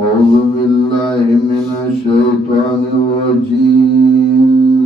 أعوذ بالله من الشيطان الرجيم.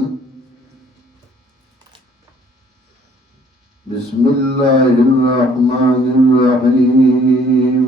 بسم الله الرحمن الرحيم.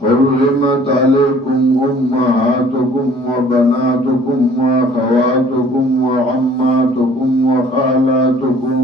حرمت عليكم أمهاتكم وبناتكم وأخواتكم وعماتكم وخالاتكم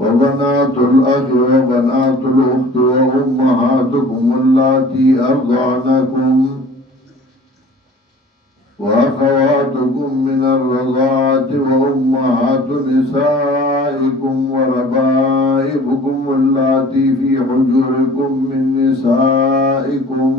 وبنات الأخ وبنات الأخت وأمهاتكم اللاتي أرضعنكم وأخواتكم من الرضاعة وأمهات نسائكم وربائبكم اللاتي في حجوركم من نسائكم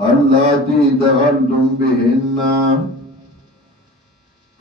اللاتي دخلتم بهن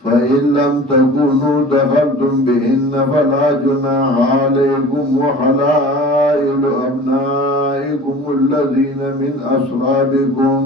فإن لم تكونوا دخلتم بهن فلا جناح عليكم وحلائل أبنائكم الذين من أصلابكم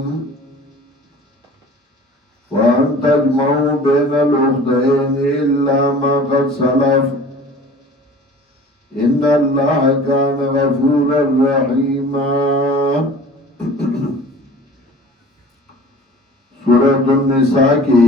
وأن تجمعوا بين الأختين إلا ما قد سلف إن الله كان غفورا رحيما. سورة النساء کی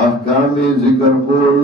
احکام ذکر کول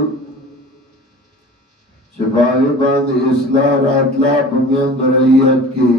شفاہی باندھ اصلاح راتلا پمیند رعیت کی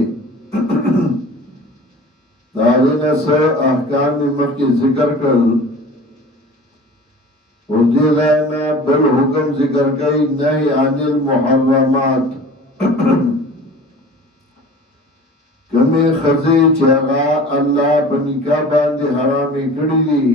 دارین سر احکام مخی ذکر کر اردی غینا بالحکم ذکر کئی نہی عن المحرمات کمی خزی چاگا اللہ پنکا باندھ حرامی کڑی دی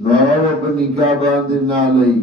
نوارو پا نکاح باندے نالی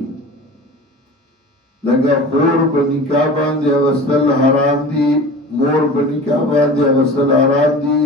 لگا خور پا نکاح باندے اغسطل حرام دی مور پا نکاح باندے اغسطل حرام دی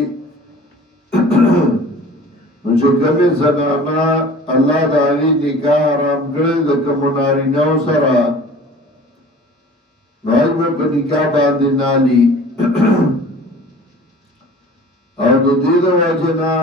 نوچه کمی زنانا اللہ دا آگی نکاح حرام کرد دکا مناری نو سرا نوائل پا نکاح باندے نالی او دو دید وجنا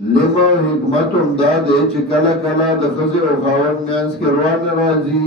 لما حکمتم دا دے چه کلا کلا دا خزی او خاون میانس کے روان رازی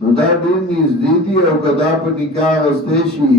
نو دا دین نیز دیدی او کدا پا نکاح غستیشی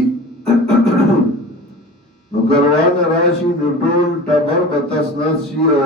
نو کروان راشی نو طول ٹبر بتسنس شی او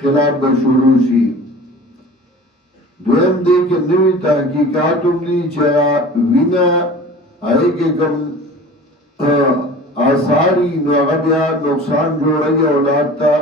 خلاف بشورو شی دویم دے کہ نوی تحقیقاتم لی چرا وینا آئے کے کم آثاری نو غبیا نقصان جوڑی اولاد تا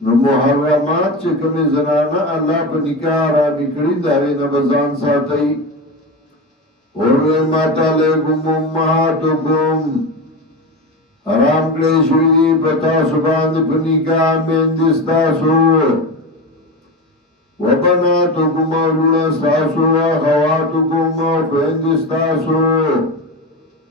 نو محرمات چه کمی زنانا اللہ پا نکاح رامی کری داوی نبزان ساتھی حرمت علیکم امہاتکم حرام کلی شویدی پتا سباند پا نکاح مندستاسو وبناتکم اولستاسو وخواتکم وفندستاسو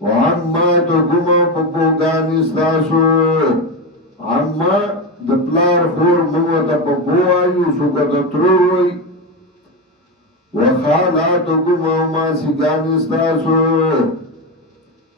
وعماتکم پپوگان استاسو عما د پلار خور موتا پپو آیو سکتا تروی وخالاتکم ماسیگان استاسو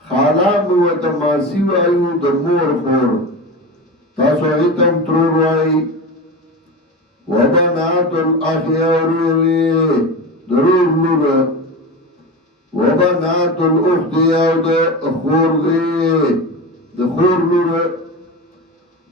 خالا موتا ماسی آیو د مور خور تاسو ایتم تروی وبنات الاخیاروی درور لور وبنات الاخت یاو دا خور دی دا خور لور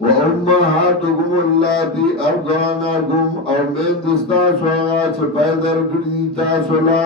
وامهاتکم اللاتی ارضعناکم او مندستاسو آغا چه پیدر کردی تاسو لا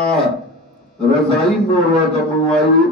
رضائی موروتا منوائیو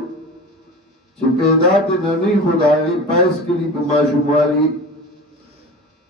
چه پیدات ننی خدای پیس کری پا ماشمواری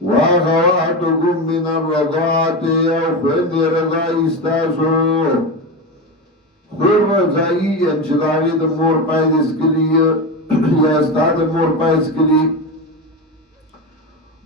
واخواتکم من الرضاعت او فند رضائی استاسو خور رضائی انچداغی دا مور پاید اس کلی یا استا دا مور پاید اس کلی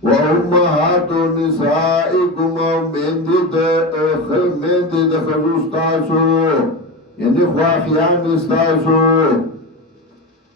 و امهات نسائکم او مندی دا خلوستاسو یعنی خواخیان استاسو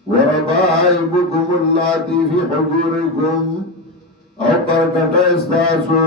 و ربائبکم اللاتی فی حجورکم او پرکتا استاسو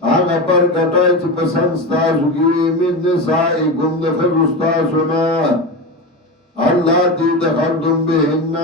آغا پرکتا چی پسند استاسو کی من نسائکم دخل استاسو نا اللہ تی دخلتم بهن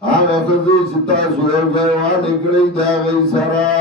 آغا خزی چی تاسو او زیوان اکڑی دا غی سرا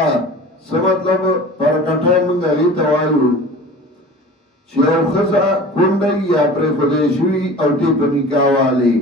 سمطلب پر کټای مونږ هغې ته وایو چې یو ښځه کونډه یا پرې خدای شوي او دې په نکاح والی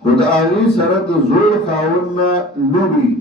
خو د هغې سره د زوړ خاوند نه لور وي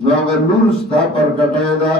نو هغه لور ستا پر کټای ده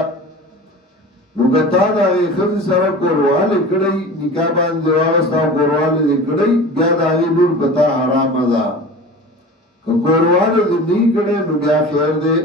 نو که تا د هغې ښځې سره کوروالی کړی نکاح باندې واغسته او کوروالی دې کړی بیا د هغې لور په تا حرامه ده که کوروالی دې نه کړی نو بیا خیر دی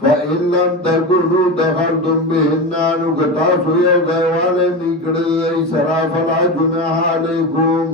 فَإِن لَمْ تَكُونُوا دَخَلْتُمْ بِهِنَّ نو که تاسو یو ځایوالی نه کړی دی سره فَلَا جُنَاحَ عَلَيْكُمْ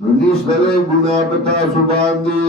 نو نشته دی ګناه په تاسو باندې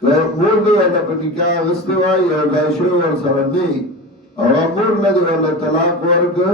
که مور دې ورته په نکاح اخیستی وای یو ځای شوی ورسره نه او مور نه دې ورته طلاق ورکړه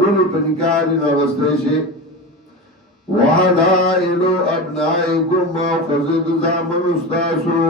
لور په نکاح دې نه اخیستی شي وَحَلَائِلُ أَبْنَائِكُمْ او ښځې د زامنو ستاسو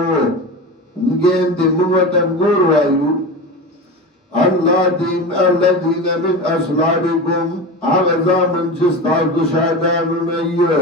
نگین دی موتن گور وایو الذین من اصلابکم آغا زامن چستاز دو شایدانو نئیو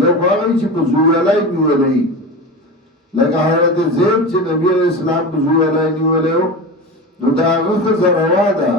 یو خواهی چی بزویلائی نیولی لکه حضرت زید چی نبی علیہ السلام بزویلائی نیولیو نو دا آغا خزر روا دا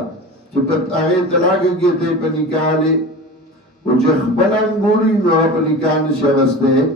چی پت آغی طلاق گیتے پا نکالی و چی خبلن گوری نو پا نکال شغستے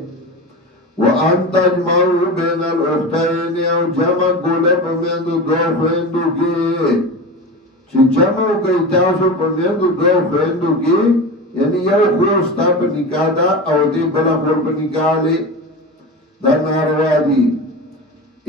وَأَن تَجْمَعُوا بَيْنَ الْأُخْتَيْنِ او جمع کوله په میندو دوه خویندو کې چې جمع کوي تاسو په میندو دوه خویندو کې یعنی یو خور ستا په نکاح ده او دې بله خور په نکاح دی دا ناروا دي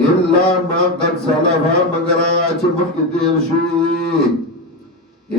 الا ما قد سلفا مگر هغه چې مخکې تېر شوي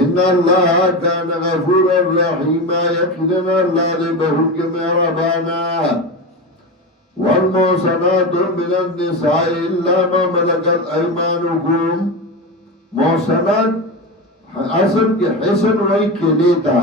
ان الله کان غفورا رحیما یقینا الله دې بخښونکی مهربانه والمحصنات من النساء الا ما ملكت ايمانكم محصنات اصل کې حسن وای کلی تا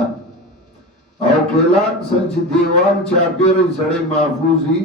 او کلا څنګه دیوان چاپیر سره محفوظي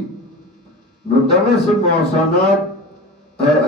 نو دغه سه محصنات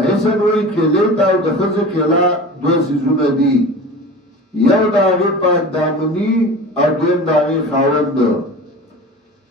حسن وای کلی تا او د خزه کلا دوه سيزونه دي یو داغه پاک دامنی او دویم داغه خاوند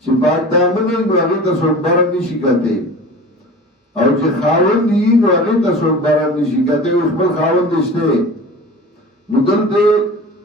چې پاک دامنی نو هغه ته څوک بار نشي کته او چې خاوند دی نو هغه ته څوک بار نشي کته او خپل خاوند شته نو دلته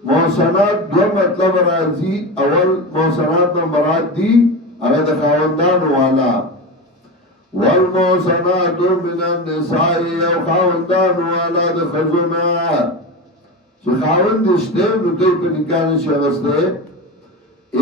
محسنات دو مطلب راځي اول محسنات نو مراد دي هغه د خاوندانو والا والمحسنات من النساء او خاوندانو والا د خزونه چې خاوند شته نو دوی په نکاح نشي غسته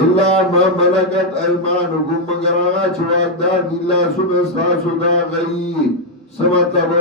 الا ما ملکت ایمانکم مگر آغا چواردار دیلا سنستاسو دا غئی سمطلب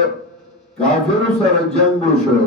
کافر سر جنگو شو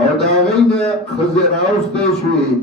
او دا غئی نا خزر آستے شوی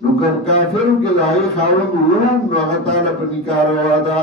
نو کم کافرو کے لائی خاون روم نو آغا تعالی پر نکار وادا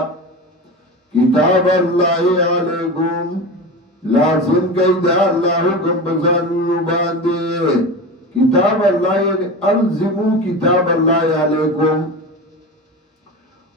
کتاب اللہ علیکم لازم گئی دا اللہ حکم بزانو باندے کتاب اللہ یعنی الزمو کتاب اللہ علیکم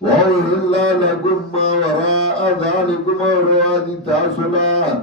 وَأُحِلَّ لَكُمْ مَا وَرَاءَ ذَلِكُمْ وَرَوَادِ تَاسُلَا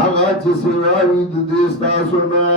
آغا چه سواوی دیس تاسونا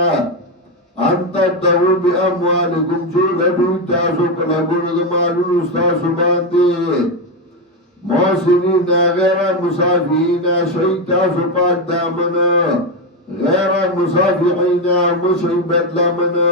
انتا تاو بی اموالکم چو لدوی تاسو پلگون دمالون استاسو باندے محسنین غیر مسافین شئی تاسو پاک دامنا غیر مسافحین مشعی بدلامنا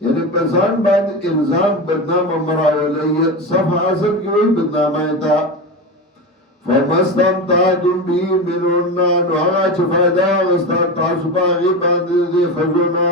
یعنی پسان باید الزام بدنام مراولی صفحہ اصل کی وہی بدنام آئیتا فمستمتعتم بی منونا نوغا چه فائدہ غستا تاسو باغی باندی دی خزونا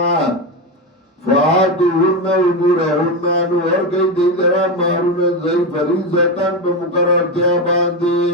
فآتوهن اجورهن نور کئی دی درہ مہرون زی فریضتن پا مقرر تیا باندی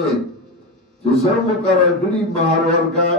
جسر مقرر کری مہر ورکا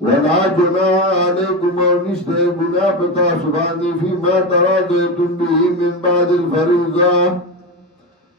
وَلَا جُنَاحَ عَلَيْكُمْ وَنِشْتَئِ گُنَاہ پتا سبحانی فی ما ترادیتم به من بعد الفریضہ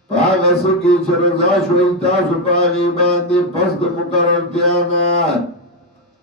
پاغس کی چرزا شوئی تاسو پاغی باندی پست مقرر تیانا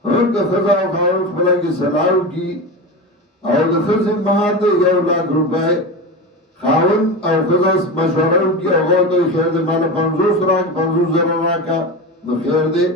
ہنک خزا و خاون خبلا کی سلاو کی او دخز مہاد 1,00,000 روپے خاون او خزا مشورو کی او غوطو خیر دے مالا 50 راک 50,000 راکا نو خیر دے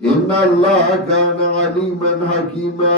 ان اللہ کان علیما حکیما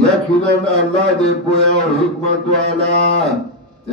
یقینا اللہ دے پویا اور حکمت والا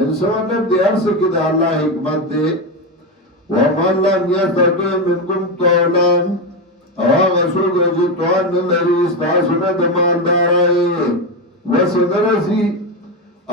انسان دے عرص کی دا اللہ حکمت دے ومن لم یستطع منکم طولا او غسوک رجی توان نلری استاسونا دماندارائی وسنرسی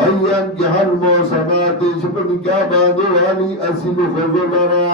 ایان کی حل موسمات شپا نکاح باندے والی اصیل خضو لرا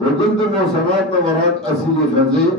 وقلت موسمات نورات اصیل خضے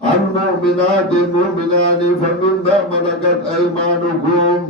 المؤمنات مؤمنان فمما ملکت ایمانکم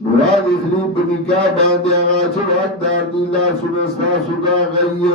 مراد اخلیب بنکاح باندے آغاچو حدار دیلا سنستا سدا غی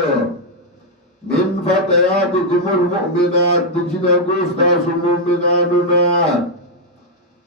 من فتیاتکم المؤمنات دجنا گوستاسو مؤمناننا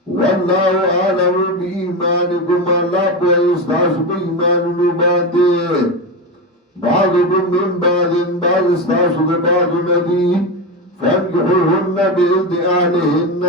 واللہ عالم بی ایمانکم اللہ کو استاسو بی ایماننو باندے بعضکم من بعض استاسو بی بعض ندی فانکحوهن بإذن اهلهن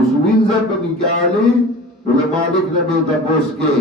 اس وینزا پا نکالی نو مالک نبی تپوس کے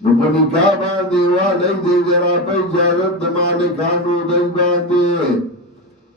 نو پا نکاح باندے والی دے درا پا اجازت دا مالکانو دی باندے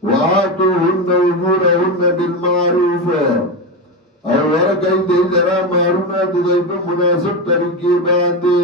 وآتوهن اجورهن بالمعروف اور ورکی دے درا مارونا دی پا مناسب طریقے باندے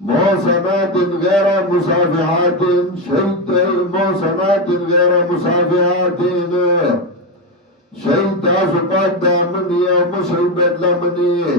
موسنات غیر مصافحات شہید موسنات غیر مصافحات شہید تاسو پاک دامنی او مشہیبت لمنی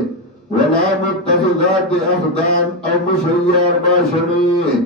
ولا متخذات اخدان او مشہیار باشنی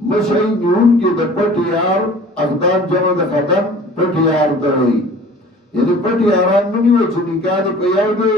مشہیون کی دا پٹیار اخدان جمع دا خدم پٹیار دائی یعنی پٹیاران منی و چنکا دا پیاو دے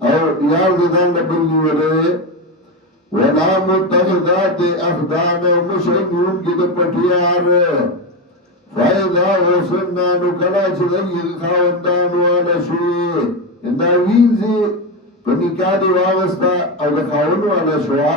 او یار دا دان لبنی ولے ولا متخذات اخدان ومشهدون كده پٹیار فائدہ وصلنا نکلا چلئی خاوندان والا شوئے اندہ وینزی پنکادی واغستا او دخاون والا شوا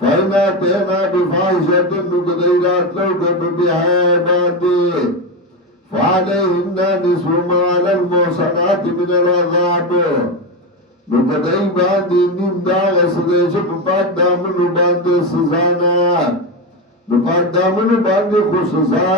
فائنا تینا بفاحشت نکدیرات لو گب بحای باندے فعلیہن نصف ما علی المحسنات من العذاب نو بدائی باندی نیم داغ سدے چھ پاک دامنو باندی سزانا نو پاک دامنو باندی خو سزا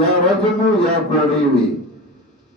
یا رجمو یا کوڑے وی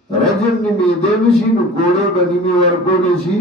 رجم نمی دینشی نو کوڑے بنیمی ورکوڑے شی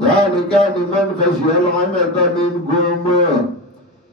ذالکا نمن خشی العنتا من گوم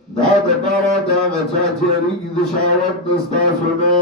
دا دپارا داغ چاچی ریگی دشاوت دستا سنا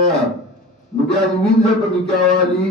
نو بیانی وینزا پا نکاوالی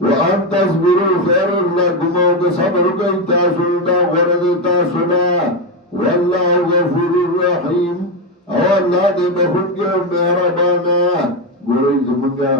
وَأَن تَصْبِرُوا خَيْرٌ لَكُمْ او که صبر کئی تاسو دا غرد تاسونا واللہ غفور الرحیم او اللہ دے بخون کے مہربانا گوری زمانگا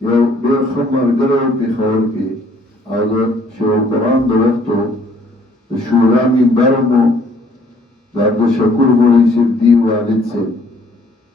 یو دیر خمر گرو پی خور کی آدھر شو قرآن دو وقتو شورامی برمو دارد شکر گوری سب دی والد سے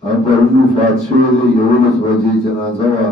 آپ انو فاتشوی دے یولس وجه جنازہ وا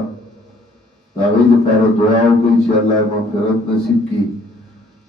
داغی دفار دعاو کئی چی اللہ مغفرت نصیب کی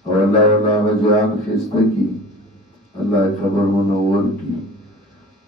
اور اللہ جان خستہ کی اللہ خبر منور کی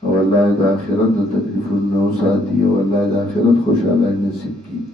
اور اللہ دا آخرت تکلیف نو ساتی اور اللہ دا آخرت خوش اللہ نصیب کی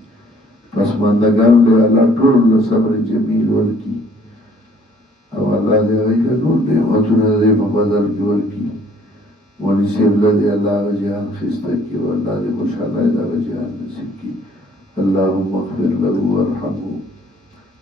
پس مندگان لے اللہ طول صبر جمیل ور کی اور اللہ دے غیر نور نعمتنا دے مبادر کی ور کی مولی سیب لدے اللہ جان خستہ کی اور اللہ دے خوش اللہ دا جان نصیب کی اللهم اغفر له وارحمه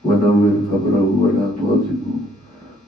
ونور قبره ولا تعذبه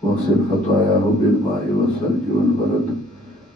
واغسل خطاياه بالماء والثلج والبرد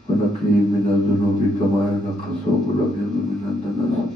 ونقيه من الذنوب كما ينقى الثوب الابيض من الدنس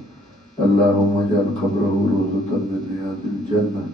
اللهم اجعل قبره روضة من رياض الجنة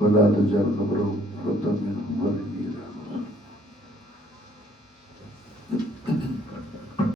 ولا تجعل قبره حفرة من حفر النيران